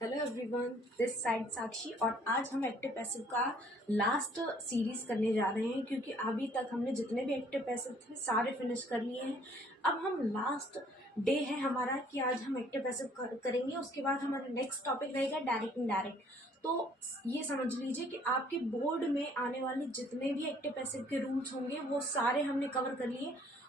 Hello everyone, this side साक्षी। और आज हम एक्टिव पैसिव का लास्ट सीरीज करने जा रहे हैं क्योंकि अभी तक हमने जितने भी एक्टिव पैसिव थे सारे फिनिश कर लिए हैं। अब हम लास्ट डे है हमारा कि आज हम एक्टिव पैसिव करेंगे। उसके बाद हमारा नेक्स्ट टॉपिक रहेगा डायरेक्ट इनडायरेक्ट। तो ये समझ लीजिए कि आपके बोर्ड में आने वाले जितने भी एक्टिव पैसिव के रूल्स होंगे वो सारे हमने कवर कर लिए।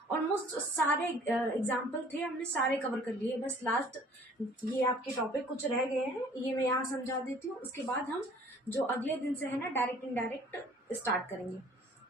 ऑलमोस्ट सारे एग्जाम्पल थे, हमने सारे कवर कर लिए। बस लास्ट ये आपके टॉपिक कुछ रह गए हैं, ये मैं यहाँ समझा देती हूँ। उसके बाद हम जो अगले दिन से है ना डायरेक्ट इनडायरेक्ट स्टार्ट करेंगे।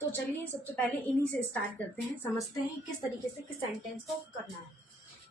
तो चलिए सबसे पहले इन्हीं से स्टार्ट करते हैं, समझते हैं किस तरीके से किस सेंटेंस को करना है।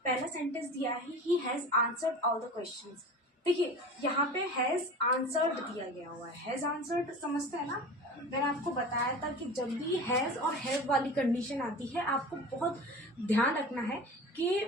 पहला सेंटेंस दिया है he has answered all the questions. देखिए यहाँ पे हैज आंसर्ड दिया गया हुआ है। हैज आंसर्ड समझते हैं ना, मैंने आपको बताया था कि जब भी हैज और हैव वाली कंडीशन आती है आपको बहुत ध्यान रखना है कि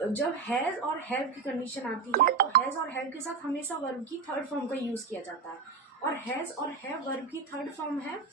जब हैज और हैव की कंडीशन आती है तो हैज और हैव के साथ हमेशा वर्ब की थर्ड फॉर्म का यूज किया जाता है। और हैज और हैव वर्ब की थर्ड फॉर्म है,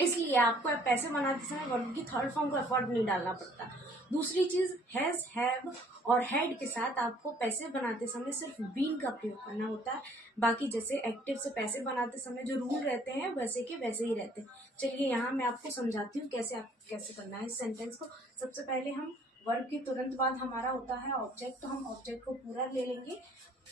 इसलिए आपको पैसे बनाते समय वर्ब की थर्ड फॉर्म का एफर्ट नहीं डालना पड़ता। दूसरी चीज, हैज हैव और हैड के साथ आपको पैसे बनाते समय सिर्फ बीन का प्रयोग करना होता है। बाकी जैसे एक्टिव से पैसे बनाते समय जो रूल रहते हैं वैसे के वैसे ही रहते हैं। चलिए यहाँ मैं आपको समझाती हूँ कैसे करना है इस सेंटेंस को। सबसे पहले हम वर्ब के तुरंत बाद हमारा होता है ऑब्जेक्ट, तो हम ऑब्जेक्ट को पूरा ले लेंगे।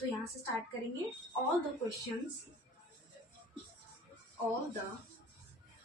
तो यहाँ से स्टार्ट करेंगे। All the questions, all the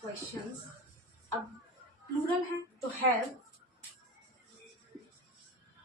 questions. अब प्लूरल है तो हैव,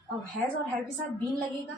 अब हैज और हैव के साथ बीन लगेगा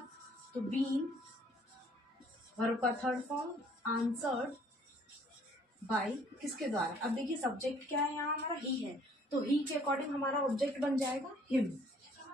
तो बीन वर्ब का थर्ड फॉर्म, आंसर्ड बाय किसके द्वारा। अब देखिए सब्जेक्ट क्या है, यहाँ हमारा ही है तो ही के अकॉर्डिंग हमारा ऑब्जेक्ट बन जाएगा हिम।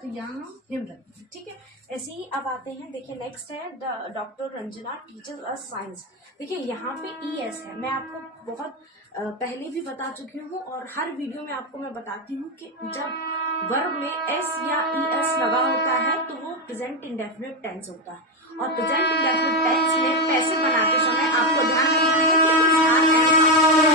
तो यहाँ हम हिम रखते हैं, ठीक है। ऐसे ही अब आते हैं, देखिए नेक्स्ट है डॉक्टर रंजना टीचर्स अस साइंस। देखिए यहाँ पे ई एस है, मैं आपको बहुत पहले भी बता चुकी हूँ और हर वीडियो में आपको मैं बताती हूँ कि जब वर्ब में एस या ई एस लगा होता है तो वो प्रेजेंट इंडेफिनिट टेंस होता है। और प्रेजेंट इंडेफिनिट टेंस में पैसे बनाते समय आपको ध्यान रखना है कि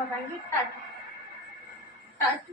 लगाएंगे टट। टट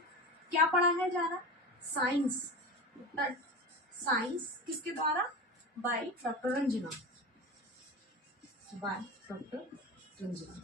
क्या पढ़ा है जा रहा, साइंस। टट साइंस किसके द्वारा, by doctor Ranjana, by doctor Ranjana.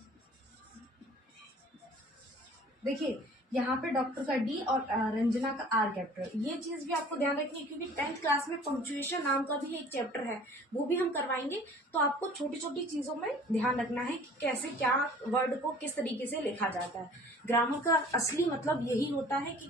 देखिए यहाँ पे डॉक्टर का डी और रंजना का आर कैपिटल। ये चीज भी आपको ध्यान रखनी है क्योंकि 10th क्लास में पंक्चुएशन नाम का भी एक चैप्टर है, वो भी हम करवाएंगे। तो आपको छोटी छोटी चीजों में ध्यान रखना है कि कैसे क्या वर्ड को किस तरीके से लिखा जाता है। ग्रामर का असली मतलब यही होता है कि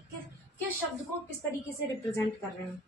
किस शब्द को किस तरीके से रिप्रेजेंट कर रहे हैं।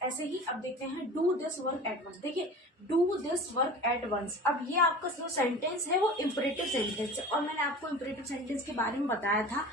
ऐसे ही अब देखते हैं do this work at once. देखिए do this work at once, अब ये आपका जो सेंटेंस है वो इम्परेटिव सेंटेंस है और मैंने आपको इम्परेटिव सेंटेंस के बारे में बताया था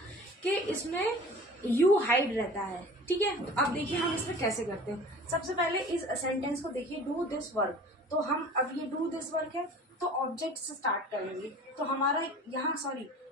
कि इसमें यू हाइड रहता है, ठीक है। तो अब देखिए हम इसमें कैसे करते हैं। सबसे पहले इस सेंटेंस को देखिए, डू दिस वर्क। तो हम अब ये डू दिस वर्क है तो ऑब्जेक्ट से स्टार्ट करेंगे। तो हमारा यहाँ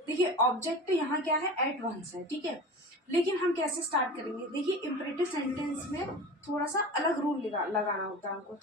देखिए ऑब्जेक्ट यहाँ क्या है, एट वंस है, ठीक है। लेकिन हम कैसे स्टार्ट करेंगे, देखिए इम्परेटिव सेंटेंस में थोड़ा सा अलग रूल लगाना होता है हमको।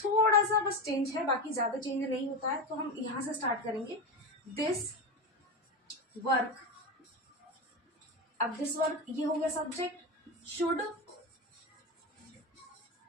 थोड़ा सा बस चेंज है, बाकी ज्यादा चेंज नहीं होता है। तो हम यहाँ से स्टार्ट करेंगे, दिस वर्क। अब दिस वर्क ये हो गया सब्जेक्ट, शुड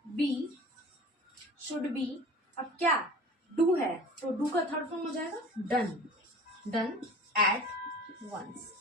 बी। अब क्या, डू है तो डू का थर्ड फॉर्म हो जाएगा डन, डन एट वंस,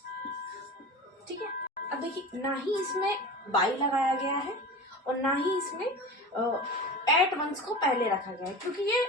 ठीक है। अब देखिए ना ही इसमें बाई लगाया गया है और ना ही इसमें एट वंस को पहले रखा गया है क्योंकि ये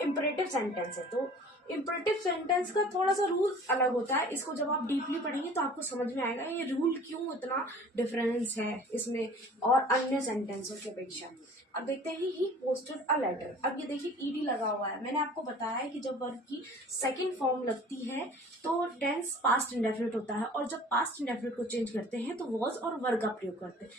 इम्परेटिव सेंटेंस है। तो इम्परेटिव सेंटेंस का थोड़ा सा रूल अलग होता है, इसको जब आप डीपली पढ़ेंगे तो आपको समझ में आएगा ये रूल क्यों इतना डिफरेंस है इसमें और अन्य सेंटेंसों की अपेक्षा। अब देखते हैं ही पोस्टेड अ लेटर। अब ये देखिए ईडी लगा हुआ है, मैंने आपको बताया है कि जब वर्ब की सेकंड फॉर्म लगती है तो टेंस पास्ट इंडेफिनिट होता है और जब पास्ट इंडेफिनिट को चेंज करते हैं तो वॉज और वर का प्रयोग करते हैं।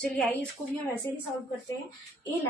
चलिए आइए इसको भी हम ऐसे ही सॉल्व करते हैं। ए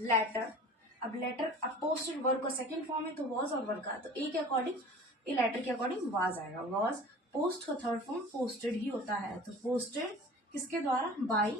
लेटर, अब लेटर अब पोस्टेड वर्ब का सेकंड फॉर्म है तो वॉज और वर का, तो ए के अकॉर्डिंग ए लेटर के अकॉर्डिंग वाज आएगा, वॉज पोस्ट का थर्ड फॉर्म पोस्टेड ही होता है, तो पोस्टेड किसके द्वारा, बाय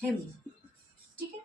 हिम। ठीक है,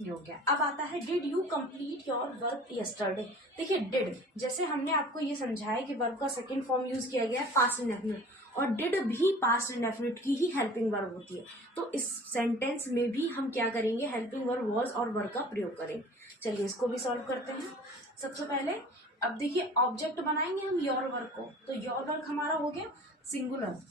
ये हो गया। अब आता है did you complete your work yesterday. देखिए डिड, जैसे हमने आपको ये समझाया कि वर्ब का सेकंड फॉर्म यूज किया गया है पास्ट इंडेफिनिट, और डिड भी पास्ट इंडेफिनिट की ही हेल्पिंग वर्ब होती है, तो इस सेंटेंस में भी हम क्या करेंगे, हेल्पिंग वर्ब वॉज और वर्ब का प्रयोग करेंगे। चलिए इसको भी सॉल्व करते हैं। सबसे पहले अब देखिए ऑब्जेक्ट बनाएंगे हम योर वर्क को, तो योर वर्क हमारा हो गया सिंगुलर,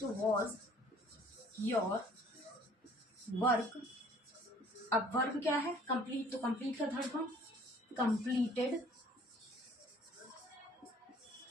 तो वॉज योर वर्क। अब वर्ब क्या है, कंप्लीट, तो कंप्लीट का third form completed,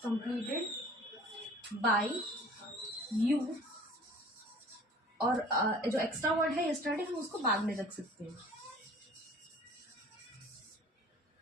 completed by you, और जो एक्स्ट्रा वर्ड है यस्टरडे हम उसको बाद में रख सकते हैं।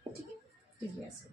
ठीक है, तो ये ऐसे,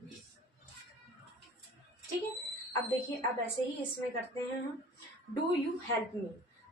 ठीक है। अब देखिए अब ऐसे ही इसमें करते हैं हम, डू यू हेल्प मी।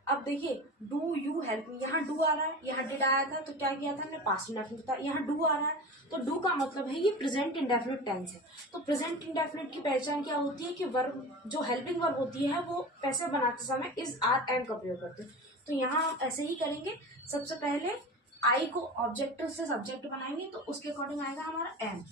अब देखिए डू यू हेल्प मी, यहाँ डू आ रहा है, यहाँ डिड आया था, तो क्या किया था हमने, पास्ट इंडेफिनिट था, यहाँ डू आ रहा है, तो डू का मतलब है ये प्रेजेंट इंडेफिनिट टेंस है। तो प्रेजेंट इंडेफिनिट की पहचान क्या होती है कि वर्ब जो हेल्पिंग वर्ब होती है वो पैसे बनाते समय इज आर एम का प्रयोग करते हैं। तो यहाँ हम ऐसे ही करेंगे, सबसे पहले आई को ऑब्जेक्ट से सब्जेक्ट बनाएंगे, तो उसके अकॉर्डिंग आएगा हमारा एम,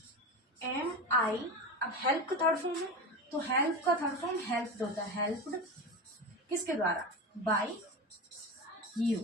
एम आई। अब हेल्प का थर्ड फॉर्म है, तो हेल्प का थर्ड फॉर्म हेल्प्ड होता है, हेल्प्ड किसके द्वारा, बाय यू।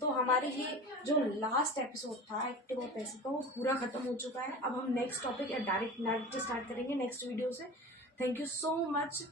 तो हमारे ये जो लास्ट एपिसोड था एक्टिव और पैसिव का वो पूरा खत्म हो चुका है। अब हम नेक्स्ट टॉपिक या डायरेक्ट स्टार्ट करेंगे नेक्स्ट वीडियो से। थैंक यू सो मच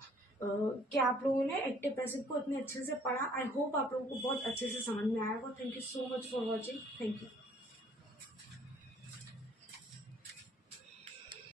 कि आप लोगों ने एक्टिव पैसिव को इतने अच्छे से पढ़ा। आई होप आप लोगों को बहुत अच्छे से समझ में आएगा। Thank you so much for watching. Thank you.